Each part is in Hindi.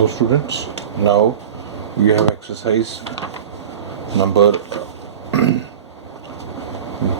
Hello students, now you have exercise number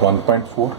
1.4,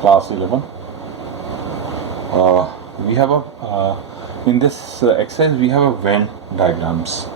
class 11. We have in this exercise we have a Venn diagrams.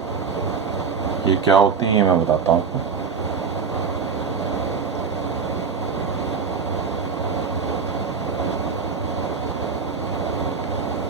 ये क्या होते हैं ये मैं बताता हूँ आपको.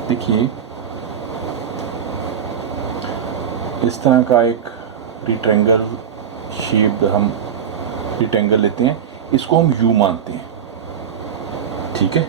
देखिए इस तरह का एक रेक्टेंगल शेप हम रेक्टेंगल लेते हैं, इसको हम U मानते हैं. ठीक है,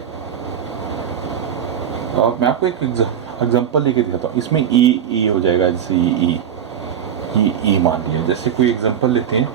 और मैं आपको एक एग्जांपल लेके दिखाता हूँ. इसमें ए हो जाएगा, जैसे ये ए मान लिया. जैसे कोई एग्जांपल लेते हैं,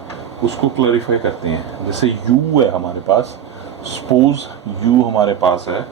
उसको क्लैरिफाई करते हैं. जैसे U है हमारे पास, सपोज U हमारे पास है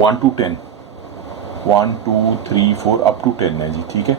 1 to 10, 1 2 3 4 अप टू 10 है जी. ठीक है,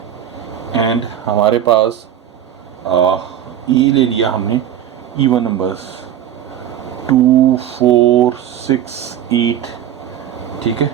एंड हमारे पास ए ले लिया हमने इवन नंबर्स 2 4 6 8. ठीक है,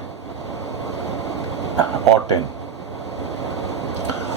और 10.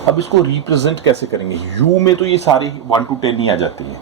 अब इसको रिप्रेजेंट कैसे करेंगे? यू में तो ये सारे 1 to 10 ही आ जाते हैं,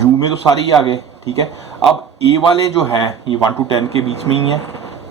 यू में तो सारे ही आ गए. ठीक है, अब ए वाले जो हैं ये 1 to 10 के बीच में ही है,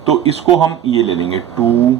तो इसको हम ये ले लेंगे 2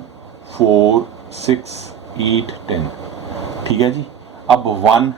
4 6 8 10. ठीक है जी. अब 1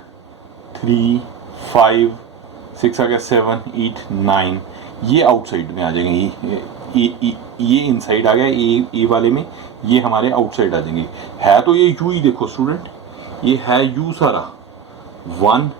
3 5 6 आ गया, 7 8 9 ये आउटसाइड में आ जाएंगे. ये इनसाइड आ गया ए वाले में, ये हमारे आउटसाइड आ जाएंगे. है तो ये यू ही, देखो स्टूडेंट ये है यू सारा. 1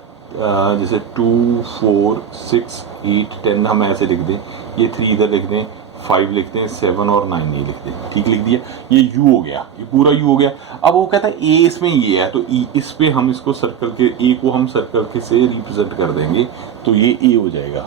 जैसे 2 4 6 8 10 हम ऐसे लिख दें, ये 3 इधर लिख दें, 5 लिखते हैं, 7 और 9 नहीं लिखते. ठीक, लिख दिया. ये यू हो गया, ये पूरा यू हो गया. अब वो कहता है ए इसमें ये है, तो इस पे हम इसको सर्कल के ए को हम सर्कल के से रिप्रेजेंट कर देंगे, तो ये ए हो जाएगा.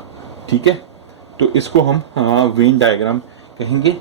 ठीक है, तो इसको हम वेन डायग्राम कहेंगे.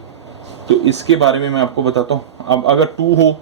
तो इसके बारे में मैं आपको बताता हूँ. अब अगर 2 हो,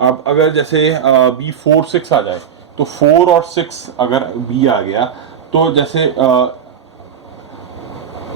अब अगर जैसे बी 4 6 आ जाए, तो 4 और 6 अगर बी आ गया, तो जैसे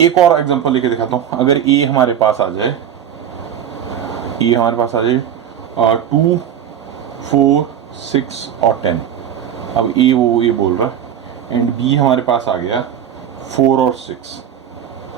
एक और एग्जांपल लेके दिखाता हूँ. अगर ए हमारे पास आ जाए, ए हमारे पास आ जाए 2 4 6 और 10. अब ए वो ये बोल रहा है, एंड बी हमारे पास आ गया 4 और 6.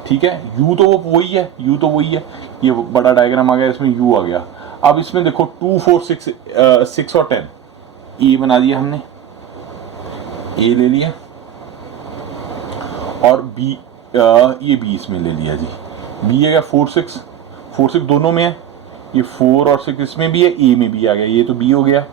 ठीक है, यू तो वो वही है, यू तो वही है, ये बड़ा डायग्राम आ गया, इसमें यू आ गया. अब इसमें देखो 2 4 6 और 10 ए बना दिया हमने, ए ले लिया, और बी ये बी इसमें ले लिया जी. बी आ गया 4 6 दोनों में है, ये 4 और 6 इसमें भी है, ए में भी आ गया. ये तो बी हो गया,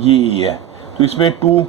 ये ए है, तो इसमें 2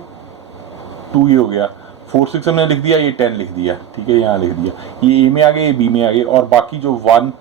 ये हो गया. 4 6 हमने लिख दिया, ये 10 लिख दिया. ठीक है, यहाँ लिख दिया, ये ए में आ गए, ये बी में आ गए, और बाकी जो 1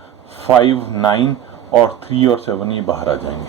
5 9 और 3 और 7 ये बाहर आ जाएंगे.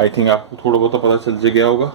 आई थिंक आपको थोड़ा बहुत पता चल गया होगा.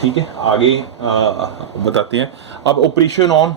ठीक है, आगे बताते हैं. अब ऑपरेशन ऑन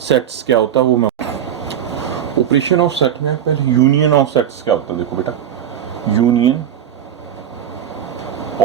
सेट्स क्या होता है वो मैं, ऑपरेशन ऑफ सेट में पहले यूनियन ऑफ सेट्स क्या होता है. देखो बेटा, यूनियन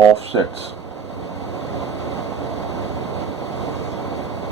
ऑफ सेट्स.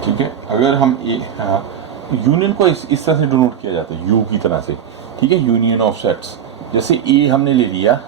ठीक है, अगर हम यूनियन को इस तरह से डिनोट किया जाता है, यू की तरह से. ठीक है, यूनियन ऑफ सेट्स. जैसे ए हमने ले लिया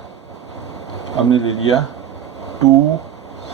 2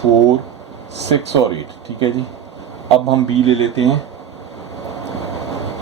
4 6 और 8. ठीक है जी. अब हम बी ले लेते हैं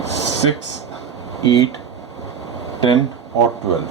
6 8 10 और 12.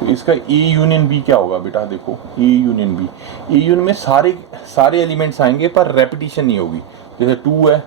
तो इसका ए यूनियन बी क्या होगा बेटा? देखो A union B, A union में सारे एलिमेंट्स आएंगे पर रेपिटेशन नहीं होगी. जैसे 2 है,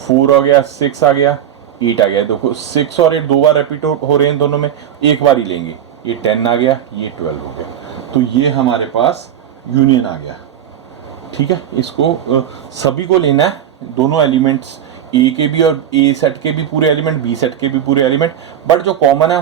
4 आ गया, 6 आ गया, 8 आ गया. देखो 6 और 8 दो बार रिपीट हो रहे हैं, दोनों में एक बार ही लेंगे. ये 10 आ गया, ये 12 हो गया. तो ये हमारे पास यूनियन आ गया. ठीक है, इसको सभी को लेना है, दोनों एलिमेंट्स, ए के भी और ए सेट के भी पूरे एलिमेंट, बी सेट के भी पूरे एलिमेंट, बट जो कॉमन है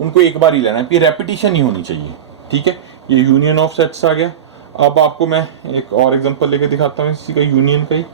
उनको एक बार ही लेना है, फिर रेपिटेशन नहीं होनी चाहिए. ठीक है, ये यूनियन ऑफ सेट्स आ गया. अब आपको मैं एक और एग्जांपल लेके दिखाता हूँ इसी का, यूनियन का ही.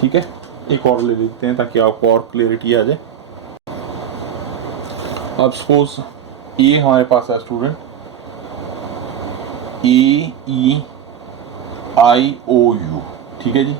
ठीक है, एक और ले लेते हैं ताकि आपको और क्लियरिटी आ जाए. अब सपोज ए हमारे पास है स्टूडेंट, AEIOU. ठीक है जी.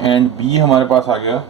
एंड बी हमारे पास आ गया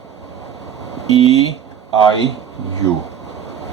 AIU.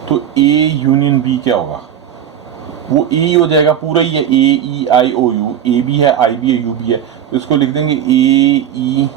तो A यूनियन B क्या होगा? वो ए ही हो जाएगा, पूरा ही है, ए ई आई ओ यू, ए भी है, आई भी है, यू भी है, तो इसको लिख देंगे A E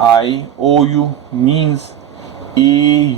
I O U, means A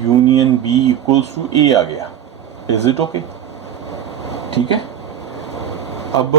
union B equals to A आ गया। Is it okay? ठीक है। अब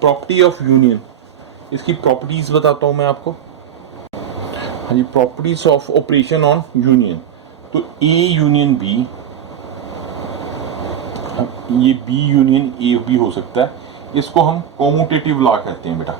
प्रॉपर्टी ऑफ यूनियन, इसकी प्रॉपर्टीज बताता हूं मैं आपको। हाँ जी, properties of operation on union. तो ए यूनियन बी, ये बी यूनियन ए भी हो सकता है, इसको हम कॉम्यूटेटिव लॉ कहते हैं बेटा।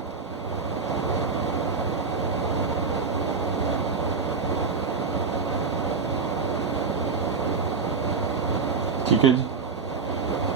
ठीक है जी।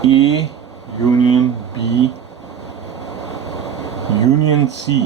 A union B union C,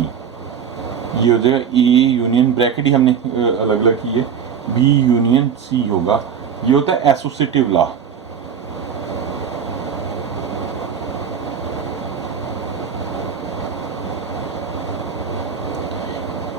ये हो जाएगा ए यूनियन, ब्रैकेट ही हमने अलग अलग की है, बी यूनियन सी होगा। ये होता है associative law.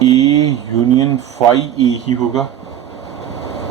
A union phi A ही होगा।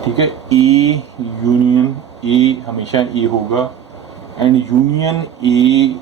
ठीक है, ए यूनियन ए हमेशा ए होगा, and union A,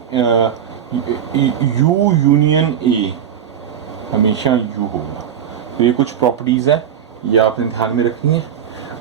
U union A हमेशा यू होगा। तो ये कुछ प्रॉपर्टीज है, ये आपने ध्यान में रखनी है।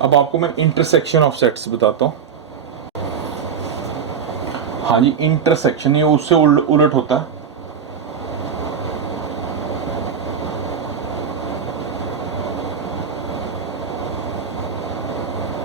अब आपको मैं इंटरसेक्शन ऑफ सेट्स बताता हूँ। हाँ जी, इंटरसेक्शन ये उससे उलट होता है।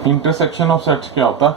इंटरसेक्शन ऑफ सेट्स क्या होता है?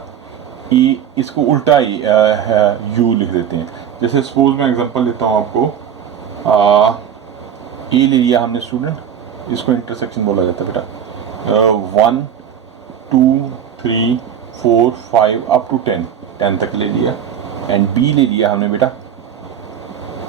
ई, इसको उल्टा यू लिख देते हैं। जैसे सपोज मैं एग्जांपल देता हूँ आपको, ए ले लिया हमने स्टूडेंट, इसको इंटरसेक्शन बोला जाता है बेटा। 1 2 3 4 5 अप टू 10 तक ले लिया, एंड बी ले लिया हमने बेटा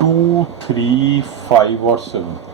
2 3 5 और 7।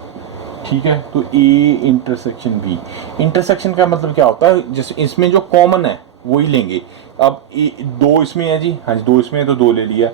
ठीक है, तो ए इंटरसेक्शन बी। इंटरसेक्शन का मतलब क्या होता है? जैसे इसमें जो कॉमन है वही लेंगे। अब दो इसमें है जी, हाँ जी, दो इसमें है तो 2 ले लिया,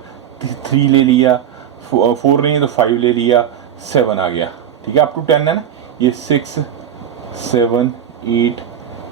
3 ले लिया, 4 नहीं है तो 5 ले लिया, 7 आ गया। ठीक है, अप टू 10 है ना, ये 6 7 8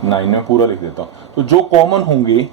9 में पूरा लिख देता हूँ। तो जो कॉमन होंगे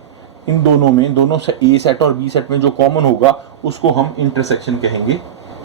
इन दोनों में, दोनों से ए सेट और बी सेट में जो कॉमन होगा उसको हम इंटरसेक्शन कहेंगे।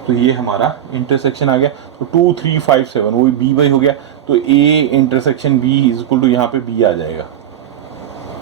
तो ये हमारा इंटरसेक्शन आ गया। तो 2 3 5 7 वो बी बाई हो गया, तो A intersection B is equal to यहाँ पे बी आ जाएगा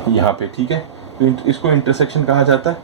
यहाँ पे। ठीक है, तो इसको इंटरसेक्शन कहा जाता है।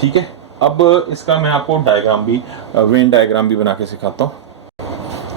ठीक है, अब इसका मैं आपको डायग्राम भी, वेन डायग्राम भी बना के सिखाता हूँ।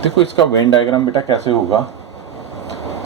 देखो इसका वेन डायग्राम बेटा कैसे होगा,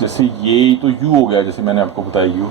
जैसे ये तो यू हो गया, जैसे मैंने आपको बताया यू,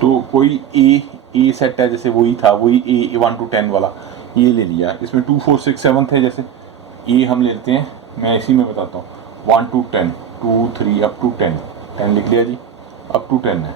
तो कोई ए सेट है, जैसे वही था, वही ए 1 to 10 वाला ये ले लिया। इसमें 2 4 6 7 थे, जैसे ए हम ले लेते हैं, मैं इसी में बताता हूँ, 1 to 10 2 3 अप टू 10 लिख लिया जी, अप टू 10 है।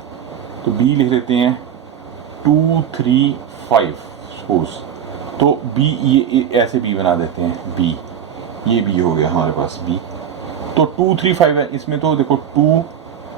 तो बी लिख लेते हैं 2 3 5 सपोज, तो बी ये ऐसे बी बना देते हैं, बी ये बी हो गया हमारे पास बी। तो 2 3 5 है, इसमें तो देखो 2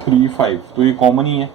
3 5 तो ये कॉमन ही है,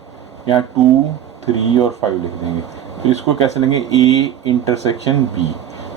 यहाँ 2 3 और 5 लिख देंगे। तो इसको कैसे लेंगे, ए इंटरसेक्शन बी।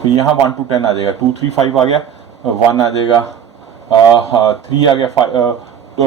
तो यहाँ 1 to 10 आ जाएगा, 2 3 5 आ गया, 1 आ जाएगा, 3 आ गया,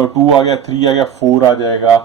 2 आ गया, 3 आ गया, 4 आ जाएगा,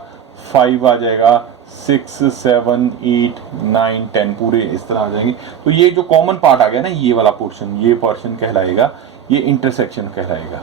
5 आ जाएगा, 6 7 8 9 10 पूरे इस तरह आ जाएंगे। तो ये जो कॉमन पार्ट आ गया ना, ये वाला पोर्शन, ये पोर्शन कहलाएगा, ये इंटरसेक्शन कहलाएगा।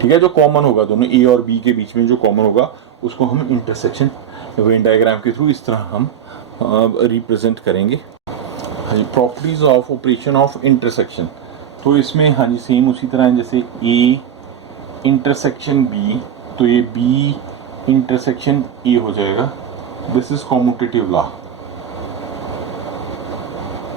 ठीक है, जो कॉमन होगा दोनों ए और बी के बीच में जो कॉमन होगा उसको हम इंटरसेक्शन वेन डायग्राम के थ्रू इस तरह हम रिप्रेजेंट करेंगे। हाँ जी, properties of operation of intersection. तो इसमें हाँ जी सेम उसी तरह है, जैसे ए इंटरसेक्शन बी, तो ये बी इंटरसेक्शन ए हो जाएगा। This is commutative law.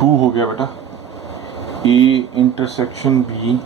Two हो गया बेटा, A intersection B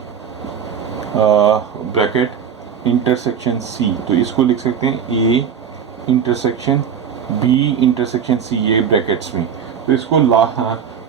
bracket intersection C, तो इसको लिख सकते हैं A intersection B intersection C, ये ब्रैकेट्स में। तो इसको लॉ,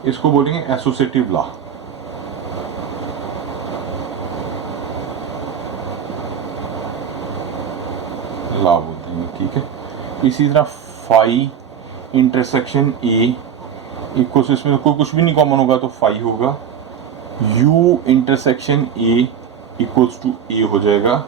इसको बोलेंगे एसोसिएटिव लॉ। लॉ बोलते हैं, ठीक है। इसी तरह फाई इंटरसेक्शन ए इक्वल्स, इसमें कोई कुछ भी नहीं कॉमन होगा तो फाई होगा। U intersection A equals to A हो जाएगा।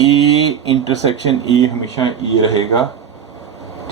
ए इंटरसेक्शन ए हमेशा ए रहेगा,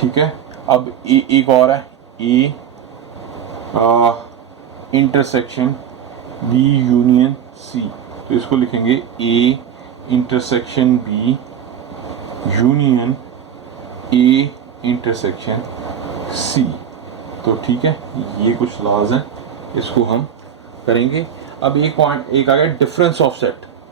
ठीक है। अब एक और है A intersection B union C, तो इसको लिखेंगे A intersection B union A intersection C. तो ठीक है, ये कुछ लॉज हैं, इसको हम करेंगे। अब एक पॉइंट एक आ गया difference of set.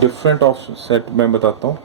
Different of set मैं बताता हूँ।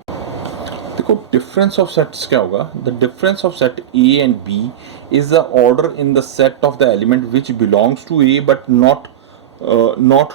देखो डिफरेंस ऑफ सेट्स क्या होगा, the difference of set A and B is the order in the set of the element which belongs to A but not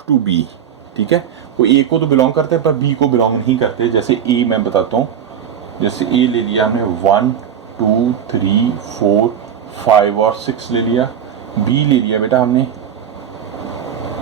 to B. ठीक है, वो ए को तो बिलोंग करते हैं पर बी को बिलोंग नहीं करते। जैसे ए मैं बताता हूँ, जैसे ए ले लिया हमने 1 2 3 4 5 और 6 ले लिया। बी ले लिया बेटा हमने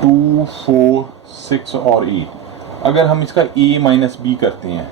2 4 6 और 8। अगर हम इसका a माइनस बी करते हैं,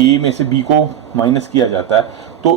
a में से b को माइनस किया जाता है, तो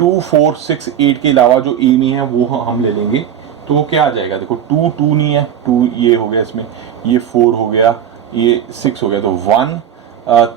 2 4 6 8 के अलावा जो a में है वो हम ले लेंगे। तो वो क्या आ जाएगा, देखो 2 2 नहीं है, 2 ये हो गया, इसमें ये 4 हो गया, ये 6 हो गया, तो 1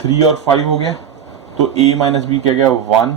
3 और 5 हो गया। तो a माइनस बी क्या गया, 1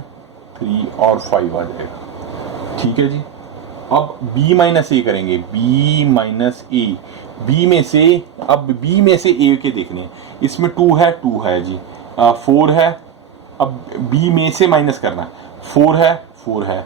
3 और 5 आ जाएगा। ठीक है जी। अब b माइनस ए करेंगे, b माइनस ए, b में से, अब b में से a के देखने, इसमें 2 है जी, 4 है, अब b में से माइनस करना है, 4 है।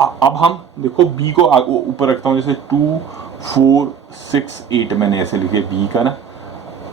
अब हम देखो b को ऊपर रखता हूँ, जैसे 2 4 6 8 मैंने ऐसे लिखे b का ना,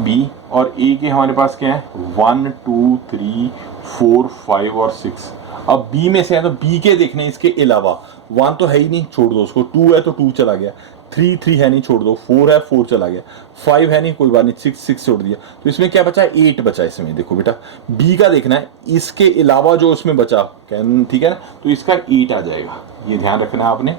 b, और a के हमारे पास क्या है 1 2 3 4 5 और 6। अब b में से है तो b के देखने, इसके अलावा 1 तो है ही नहीं, छोड़ दो उसको, 2 है तो 2 चला गया, 3 है नहीं, छोड़ दो, 4 है 4 चला गया, 5 है नहीं, कोई बात नहीं, 6 छोड़ दिया। तो इसमें क्या बचा, 8 बचा। इसमें देखो बेटा b का देखना है, इसके अलावा जो उसमें बचा, ठीक है ना, तो इसका 8 आ जाएगा, ये ध्यान रखना है आपने।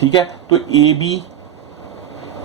ठीक है, तो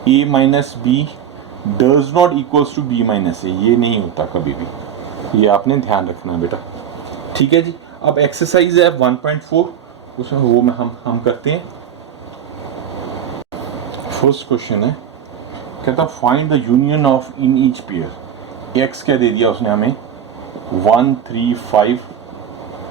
a minus B does not equals to B minus A, ये नहीं होता कभी भी, ये आपने ध्यान रखना है बेटा। ठीक है जी। अब एक्सरसाइज है 1.4, उसमें वो में हम करते हैं। फर्स्ट क्वेश्चन है, कहता find the union of in each pair. X क्या दे दिया उसने हमें 1 3 5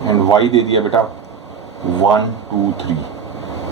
एंड वाई दे दिया बेटा 1 2 3।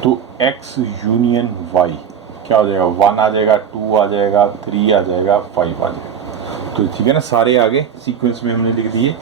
तो एक्स यूनियन वाई क्या हो जाएगा, 1 आ जाएगा, 2 आ जाएगा, 3 आ जाएगा, 5 आ जाएगा। तो ठीक है ना, सारे आगे सीक्वेंस में हमने लिख दिए,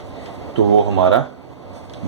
तो वो हमारा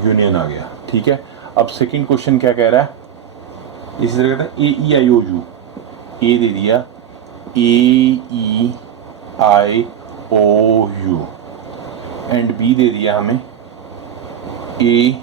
यूनियन आ गया। ठीक है। अब सेकंड क्वेश्चन क्या कह रहा है, इसी तरह कहता है ए ई आई ओ यू। ए दे दिया ए E I O you and B दे दिया हमें ए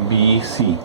बी सी।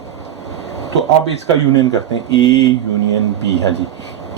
तो अब इसका यूनियन करते हैं, ए यूनियन बी। हाँ जी,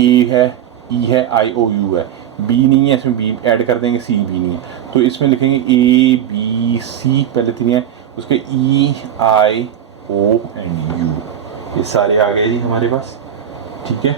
ए है, ई है, आई ओ यू है, बी नहीं है, इसमें बी ऐड कर देंगे, सी भी नहीं है, तो इसमें लिखेंगे ए बी सी, पहले तीन है, उसके ई आई ओ एंड यू, ये सारे आ गए जी हमारे पास। ठीक है,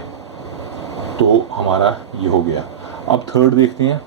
तो हमारा ये हो गया। अब थर्ड देखते हैं।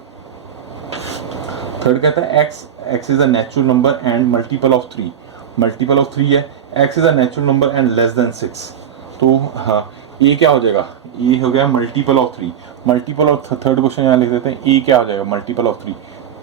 थर्ड कहता है x is a natural number and multiple of 3। Multiple of 3 है, x is a natural number and less than 6। तो हाँ, ये क्या हो जाएगा, ये हो गया multiple of 3। Multiple of third question यहाँ लिख देते हैं, ए क्या हो जाएगा मल्टीपल ऑफ 3,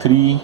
3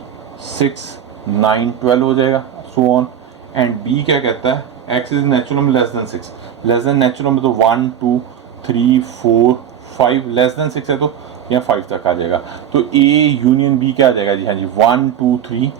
6 9 12 हो जाएगा, सो ऑन। एंड बी क्या कहता है, x is natural number less than 6। Less than natural number तो 1 2 3 4 5, लेस देन 6 है तो यहाँ 5 तक आ जाएगा। तो ए यूनियन बी क्या आ जाएगा जी, हाँ जी 1 2 3,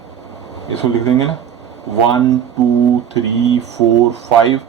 इसको लिख देंगे ना, 1 2 3 4 5,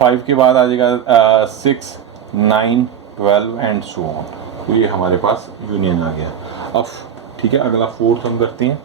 5 के बाद आ जाएगा 6 9 12 एंड सो ऑन। तो ये हमारे पास यूनियन आ गया। अब ठीक है, अगला फोर्थ हम करते हैं।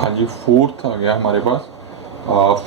हाँ जी, फोर्थ आ गया हमारे पास।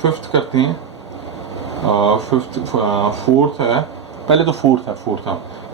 फिफ्थ करते हैं। फिफ्थ फोर्थ है, पहले तो फोर्थ है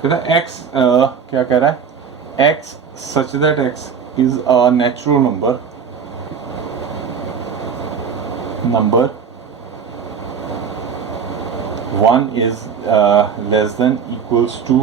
कहता है एक्स क्या कह रहा है, x such that x is a natural number 1 is less than equals to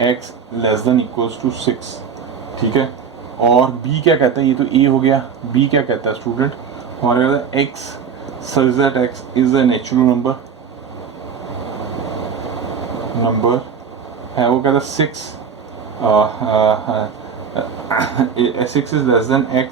x less than equals to 6। ठीक है, और b क्या कहता है, ये तो a हो गया, b क्या कहता है स्टूडेंट, हमारे कहता है x such that x is a natural number है, वो कहता है 6 6 is less than x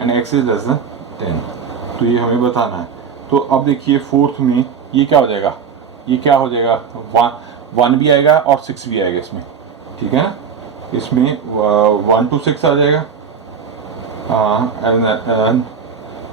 and x is less than 10, तो ये हमें बताना है। तो अब देखिए फोर्थ में ये क्या हो जाएगा, ये क्या हो जाएगा, 1 भी आएगा और 6 भी आएगा इसमें, ठीक है ना। इसमें 1 to 6 आ जाएगा,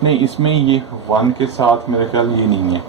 नहीं इसमें ये 1 के साथ मेरा ख्याल ये नहीं है,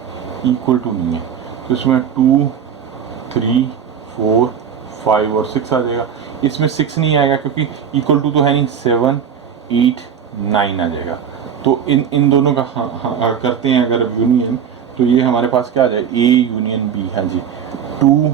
इक्वल टू नहीं है, तो इसमें 2, 3, 4, 5 और 6 आ जाएगा। इसमें 6 नहीं आएगा क्योंकि इक्वल टू तो है नहीं, 7, 8, 9 आ जाएगा। तो इन दोनों का करते हैं अगर यूनियन, तो ये हमारे पास क्या आ जाए, ए यूनियन बी, हाँ जी, 2,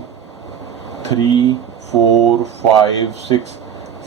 3, 4, 5, 6,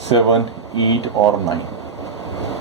7, 8 और 9,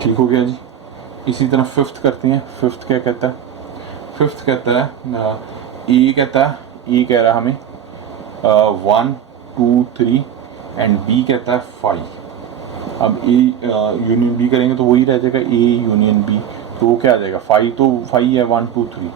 ठीक हो गया जी। इसी तरह फिफ्थ करते हैं। फिफ्थ क्या कहता है, फिफ्थ कहता है ए कहता है, ए कह रहा है हमें 1, 2, 3 एंड बी कहता है 5। अब ए यूनियन बी करेंगे तो वही रह जाएगा ए यूनियन बी, तो वो क्या आ जाएगा, 5 तो 5 है, 1, 2, 3,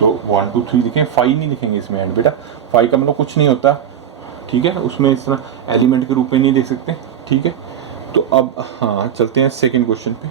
तो 1, 2, 3 लिखें, 5 नहीं लिखेंगे इसमें एंड बेटा, 5 का मतलब कुछ नहीं होता, ठीक है, उसमें इस तरह एलिमेंट के रूप में नहीं देख सकते, ठीक है। तो अब हाँ चलते हैं सेकेंड क्वेश्चन पे।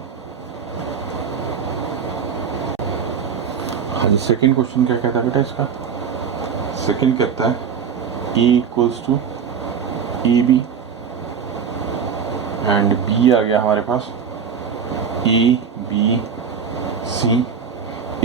हाँ जी, सेकेंड क्वेश्चन क्या कहता है बेटा इसका, सेकेंड कहता है A equals to A B and B आ गया हमारे पास ए बी सी,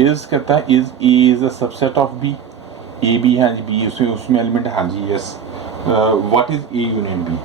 इज कहता है is A is a subset of B, A B है जी, बी उसमें एलिमेंट है, हाँ जी yes. What is A union B,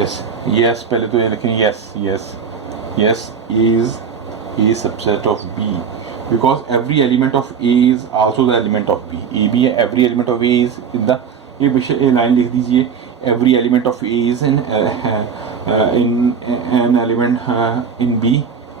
yes yes, पहले तो ये लिखें yes yes yes, A is A subset of B because every element of A is also the element of B, A B है, every element of A is in the, ये विषय लाइन लिख दीजिए, every element of A is in an element in B।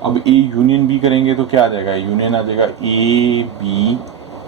अब A यूनियन B करेंगे तो क्या आ जाएगा, यूनियन आ जाएगा A B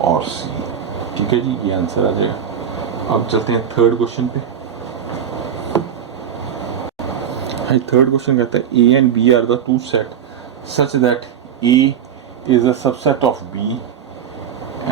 और C, ठीक है जी, ये आंसर आ जाएगा। अब चलते हैं थर्ड क्वेश्चन पे। हाँ, थर्ड क्वेश्चन कहता है A and B are the two set such that A is a subset of B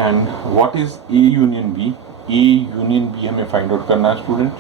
and what is A union B, A union B हमें find out करना है student.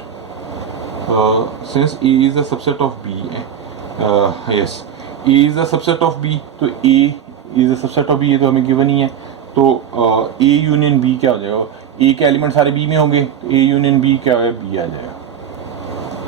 since A is a subset of B, yes A is a subset of B, तो A is a subset of B, ये तो हमें given ही है, तो A union B क्या हो जाएगा, A के एलिमेंट सारे B में होंगे, तो A union B क्या है, B आ जाएगा,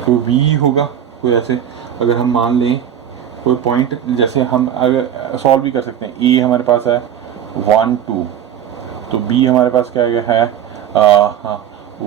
तो B होगा। कोई ऐसे अगर हम मान लें कोई पॉइंट, जैसे हम अगर सॉल्व भी कर सकते हैं, ए हमारे पास है 1, 2, तो बी हमारे पास क्या है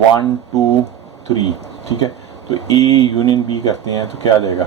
1, 2, 3, ठीक है, तो ए यूनियन बी करते हैं तो क्या आ जाएगा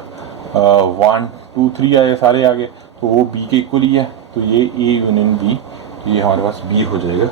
1, 2, 3 आए, सारे आ गए, तो वो बी के इक्वल ही है, तो ये ए यूनियन बी, तो ये हमारे पास बी हो जाएगा,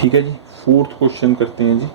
ठीक है जी। फोर्थ क्वेश्चन करते हैं जी,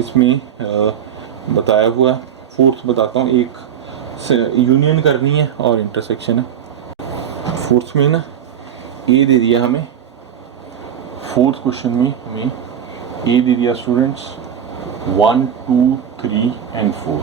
इसमें बताया हुआ, फोर्थ बताता हूँ, एक यूनियन करनी है और इंटरसेक्शन है। फोर्थ में ना ए दे दिया हमें, फोर्थ क्वेश्चन में हमें ए दे दिया स्टूडेंट्स 1, 2, 3 एंड 4,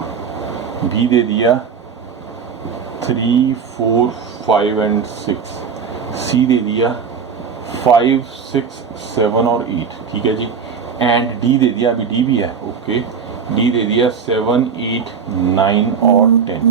बी दे दिया 3, 4, 5 एंड 6, सी दे दिया 5, 6, 7 और 8, ठीक है जी, एंड डी दे दिया, अभी डी भी है, ओके, डी दे दिया 7, 8, 9 और 10,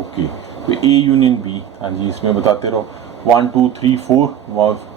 ओके, तो ए यूनियन बी, हाँ जी इसमें बताते रहो, 1, 2, 3, 4,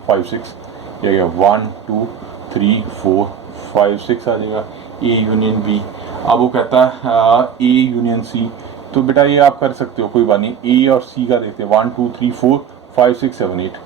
5, 6, ये गया 1, 2, 3, 4, 5, 6 आ जाएगा ए यूनियन बी। अब वो कहता है ए यूनियन सी, तो बेटा ये आप कर सकते हो, कोई बात नहीं, ए और सी का देखते हैं, 1, 2, 3, 4, 5, 6, 7, 8,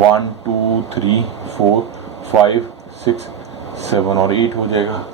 1, 2, 3, 4, 5, 6, 7 और 8 हो जाएगा,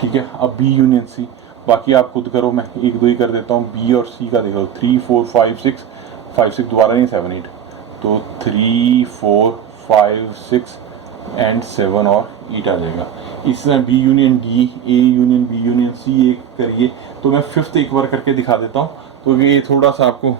ठीक है। अब बी यूनियन सी, बाकी आप खुद करो, मैं एक दो ही कर देता हूँ, बी और सी का देखो, 3, 4, 5, 6, 5, 6 दोबारा नहीं, 7, 8, तो 3, 4, 5, 6 एंड 7 और 8 आ जाएगा। इस तरह B union D, A union B union C एक करिए, तो मैं फिफ्थ एक बार करके दिखा देता हूँ, तो ये थोड़ा सा आपको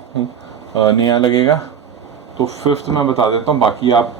नया लगेगा, तो फिफ्थ मैं बता देता हूँ, बाकी आप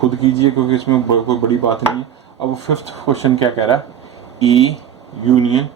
खुद कीजिए क्योंकि इसमें कोई बड़ी बात नहीं है। अब फिफ्थ क्वेश्चन क्या कह रहा है, A union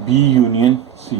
B union C,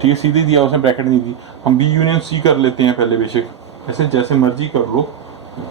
ठीक है, सीधे दिया, उसने ब्रैकेट नहीं दी, हम बी यूनियन सी कर लेते हैं पहले, बेशक ऐसे जैसे मर्जी कर लो,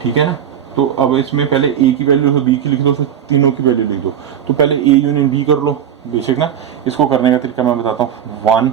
ठीक है ना। तो अब इसमें पहले ए की वैल्यू तो बी की लिख दो, फिर तीनों की वैल्यू लिख दो, तो पहले ए यूनियन बी कर लो, बेशक ना। इसको करने का तरीका मैं बताता हूँ, 1,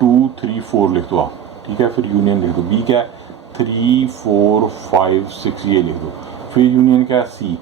2, 3, 4 लिख दो आप, ठीक है, फिर यूनियन लिख दो, बी क्या है 3 4 5 6 ये लिख दो, फिर यूनियन क्या है सी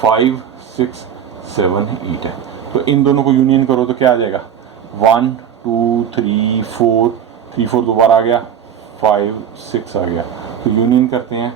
5 6 7 8 है। तो इन दोनों को यूनियन करो तो क्या आ जाएगा 1 2 3 4 3 4 दोबारा आ गया 5 6 आ गया। तो यूनियन करते हैं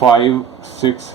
5 6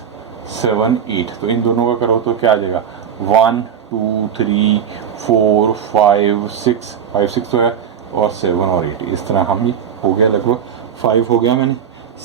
7 8, तो इन दोनों का करो तो क्या आ जाएगा 1 2 3 4 5 6 5 6 तो है और 7 और 8। इस तरह हम ये हो गया लगभग 5 हो गया मैंने,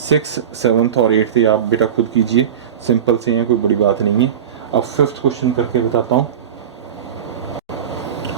6 7 और 8 थे, आप बेटा खुद कीजिए, सिंपल से हैं, कोई बड़ी बात नहीं है। अब 5th क्वेश्चन करके बताता हूँ।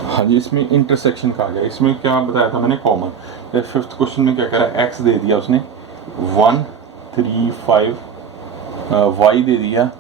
हाँ जी, इसमें इंटरसेक्शन का आ गया, इसमें क्या बताया था मैंने कॉमन। 5th क्वेश्चन में क्या कह रहा है, एक्स दे दिया उसने 1 3 5, वाई दे दिया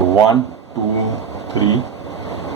1 2 3,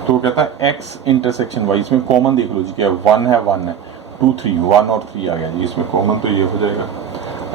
तो कहता है एक्स इंटरसेक्शन वाई, इसमें कॉमन देख लो जी क्या 1 है 1 है 2 3 1 और 3 आ गया जी, इसमें कॉमन तो ये हो जाएगा।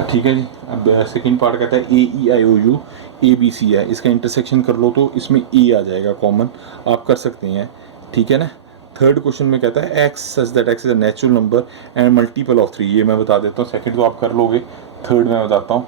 ठीक है जी। अब सेकंड पार्ट कहता है ए E I O U A B सी है, इसका इंटरसेक्शन कर लो तो इसमें ए आ जाएगा कॉमन, आप कर सकते हैं, ठीक है ना। 3rd क्वेश्चन में कहता है x such that x is a natural number and multiple of 3, ये मैं बता देता हूँ, सेकंड तो आप कर लोगे, 3rd मैं बताता हूँ।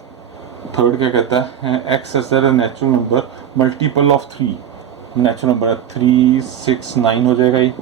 3rd क्या कहता है x such that a natural number multiple of 3, natural number है 3 6 9 हो जाएगा ये,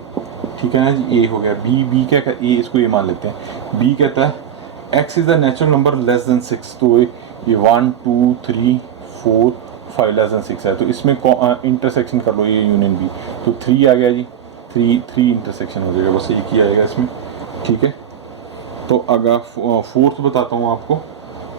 ठीक है ना जी। ए हो गया। बी क्या कहता है, ए इसको ये मान लेते हैं, बी कहता है x is the natural number less than 6, तो ये 1 2 3 4 5 लेस देन 6 है, तो इसमें इंटरसेक्शन कर लो ये यूनियन बी, तो 3 आ गया जी, 3 इंटरसेक्शन हो जाएगा, बस ये किया जाएगा इसमें, ठीक है। तो अगर 4th बताता हूँ आपको।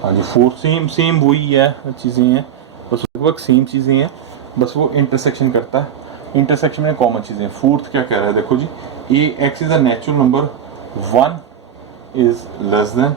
हाँ जी, 4th सेम वही है, चीज़ें हैं बस लगभग सेम चीज़ें हैं, बस वो इंटरसेक्शन करता है, इंटरसेक्शन में कॉमन चीज़ें। 4th क्या कह रहा है देखो जी, A x is a natural number 1 is less than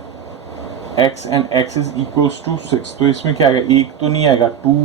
x and x is equals to 6, तो इसमें क्या आएगा, एक तो नहीं आएगा 2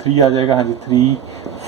3 आ जाएगा, हाँ जी 3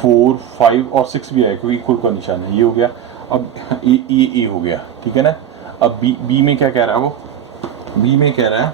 4 5 और 6 भी आएगा क्योंकि इक्वल का निशान है, ये हो गया। अब ए हो गया, ठीक है ना। अब बी में क्या कह रहा है वो, बी में कह रहा है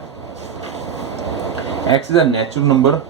x is a natural number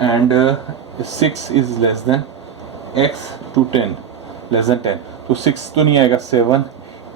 and 6 is less than x to 10 less than 10, तो 6 तो नहीं आएगा, 7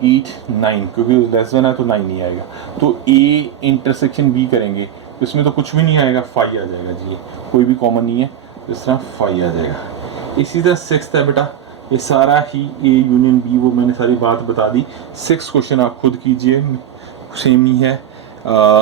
8 9, क्योंकि लेस देन है तो 9 नहीं आएगा, तो ए इंटरसेक्शन बी करेंगे तो इसमें तो कुछ भी नहीं आएगा, 5 आ जाएगा जी, कोई भी कॉमन नहीं है, इस तरह 5 आ जाएगा। इसी तरह 6th है बेटा, ये सारा ही ए यूनियन बी, वो मैंने सारी बात बता दी। 6th क्वेश्चन आप खुद कीजिए, सेम ही है।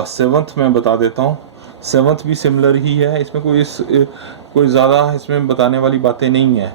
7th मैं बता देता हूँ, 7th भी सिमिलर ही है, इसमें कोई ज़्यादा इसमें बताने वाली बातें नहीं है।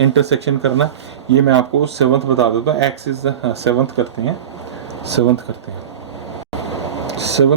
इंटरसेक्शन करना, ये मैं आपको 7th बता देता हूँ। एक्स इज 7th करते हैं, 7th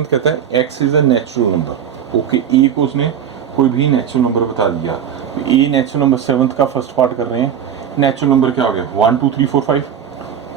कहता है x is a natural number, okay. A को उसने कोई भी नेचुरल नंबर बता दिया, तो ए नेचुरल नंबर 7th का फर्स्ट पार्ट कर रहे हैं। नेचुरल नंबर क्या हो गया 1 2 3 4 5,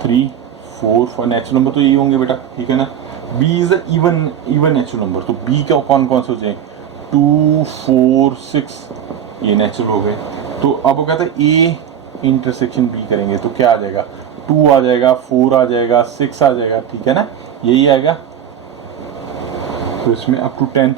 3 4 5 नेचुरल नंबर तो ये होंगे बेटा, ठीक है ना। B is a even natural number, तो बी का कौन कौन से हो जाए 2 4 6, ये नेचुरल हो गए। तो अब वो कहता है ए इंटरसेक्शन बी करेंगे तो क्या आ जाएगा, 2 आ जाएगा, 4 आ जाएगा, 6 आ जाएगा, ठीक है ना, यही आएगा। तो इसमें अप टू 10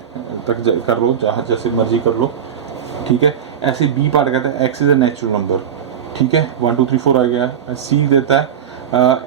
तक कर लो, जहाँ जैसे मर्जी कर लो, ठीक है। ऐसे बी पार्ट कहता है x is a natural number, ठीक है, 1 2 3 4 आ गया। सी देता है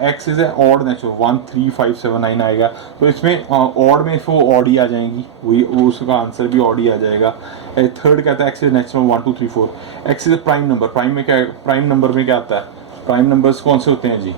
x is a odd natural, 1 3 5 7 9 आएगा, तो इसमें ऑड में वो ऑड ही आ जाएंगी, वही उसका आंसर भी ऑड ही आ जाएगा। 3rd कहता है x is natural 1 2 3 4, x is a prime number, prime में क्या, प्राइम नंबर में क्या आता है, प्राइम नंबर्स कौन से होते हैं जी,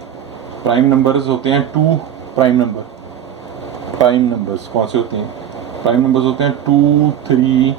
प्राइम नंबर्स होते हैं 2 प्राइम नंबर, प्राइम नंबर्स कौन से होते हैं, प्राइम नंबर्स होते हैं 2 3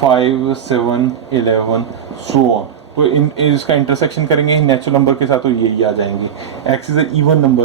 5 7 11 सो ऑन। तो इसका इंटरसेक्शन करेंगे नेचुरल नंबर के साथ तो यही आ जाएंगे। X is a even number,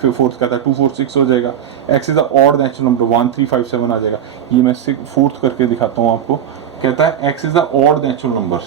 फिर 4th कहता है 2 4 6 हो जाएगा। X is a odd natural number 1 3 5 7 आ जाएगा, ये मैं 4th करके दिखाता हूँ आपको। कहता है x is a odd natural number,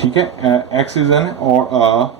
ठीक है, एक्स इज एन और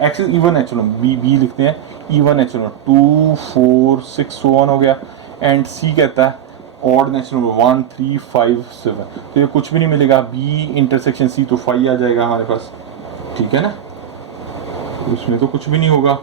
X is even natural number, B लिखते हैं even natural number 2 4 6 so on हो गया। एंड सी कहता है ऑड नेचुरल नंबर 1 3 5 7, तो ये कुछ भी नहीं मिलेगा, बी इंटरसेक्शन सी तो 5 आ जाएगा हमारे पास, ठीक है ना, उसमें तो कुछ भी नहीं होगा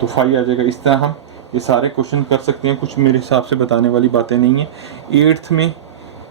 तो 5 आ जाएगा। इस तरह हम ये सारे क्वेश्चन कर सकते हैं, कुछ मेरे हिसाब से बताने वाली बातें नहीं है। 8th में,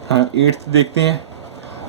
हाँ 8th देखते हैं,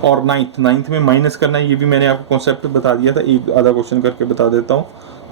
और 9th में माइनस करना है, ये भी मैंने आपको कॉन्सेप्ट बता दिया था, एक आधा क्वेश्चन करके बता देता हूँ,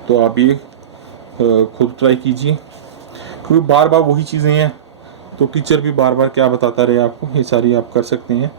तो आप ये खुद ट्राई कीजिए, क्योंकि बार बार वही चीज़ें हैं, तो टीचर भी बार बार क्या बताता रहे आपको, ये सारी आप कर सकते हैं।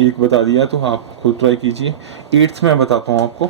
एक बता दिया तो आप खुद ट्राई कीजिए। 8th में बताता हूँ आपको।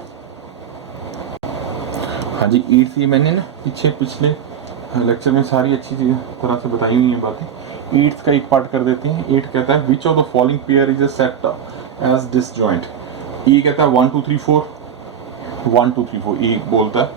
हाँ जी 8th ये मैंने ना पिछले लेक्चर में सारी अच्छी तरह से बताई हुई हैं बातें। 8th का एक पार्ट कर देते हैं। 8 कहता है which of the following pair is a set as disjoint. ये कहता है 1 2 3 4, 1 2 3 4, एक बोलता है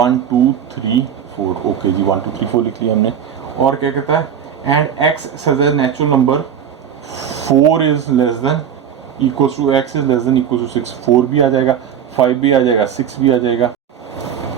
1 2 3 4। ओके जी 1 2 3 4 लिख लिया हमने। और क्या कहता है and x as a natural number 4 is less than equal to x is less than equal to 6। 4 भी आ जाएगा, 5 भी आ जाएगा, 6 भी आ जाएगा।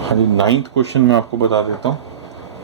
हाँ जी 9th क्वेश्चन मैं आपको बता देता हूँ।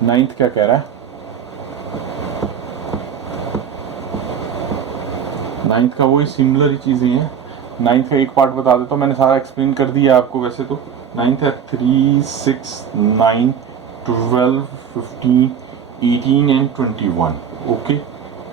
9th क्या कह रहा है, 9th का वही सिमिलर ही चीज़ें हैं। 9th का एक पार्ट बता देता हूँ, मैंने सारा एक्सप्लेन कर दिया आपको वैसे तो। 9th है 3 6 9 12 15 18 एंड 21। ओके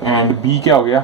एंड बी क्या हो गया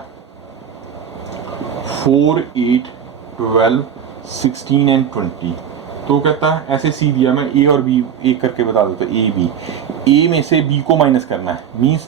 4 8 12 16 एंड 20। तो कहता है ऐसे सी दिया, मैं ए और बी एक करके बता देता हूँ। ए बी, ए में से बी को माइनस करना है, मीन्स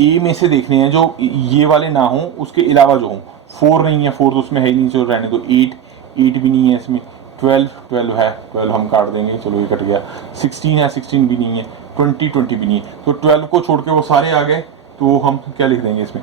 ए में से देखने हैं जो ये वाले ना हो उसके अलावा जो हो। 4 नहीं है, 4 तो उसमें है ही नहीं, चलो रहने दो। 8 भी नहीं है इसमें। 12 है, 12 हम काट देंगे, चलो ये कट गया। 16 है, 16 भी नहीं है। 20 भी नहीं है। तो 12 को छोड़ के वो सारे आ गए, तो हम क्या लिख देंगे इसमें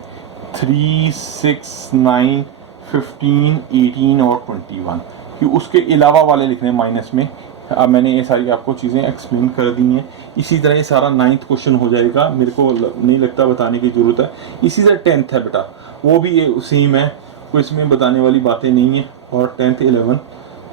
3 6 9 15 18 और 21, कि उसके अलावा वाले लिखने माइनस में। अब मैंने ये सारी आपको चीज़ें एक्सप्लेन कर दी हैं। इसी तरह ये सारा 9th क्वेश्चन हो जाएगा, मेरे को नहीं लगता बताने की ज़रूरत है। इसी तरह 10th है बेटा, वो भी ये सेम है, कोई इसमें बताने वाली बातें नहीं है। और 10th 11,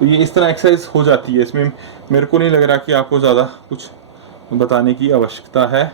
तो ये इस तरह एक्सरसाइज हो जाती है। इसमें मेरे को नहीं लग रहा कि आपको ज़्यादा कुछ बताने की आवश्यकता है,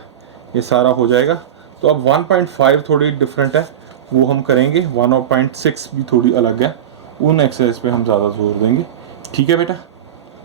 ये सारा हो जाएगा। तो अब 1.5 थोड़ी डिफरेंट है, वो हम करेंगे। 1.6 भी थोड़ी अलग है, उन एक्सरसाइज पे हम ज़्यादा जोर देंगे। ठीक है बेटा,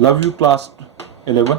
लव यू क्लास 11।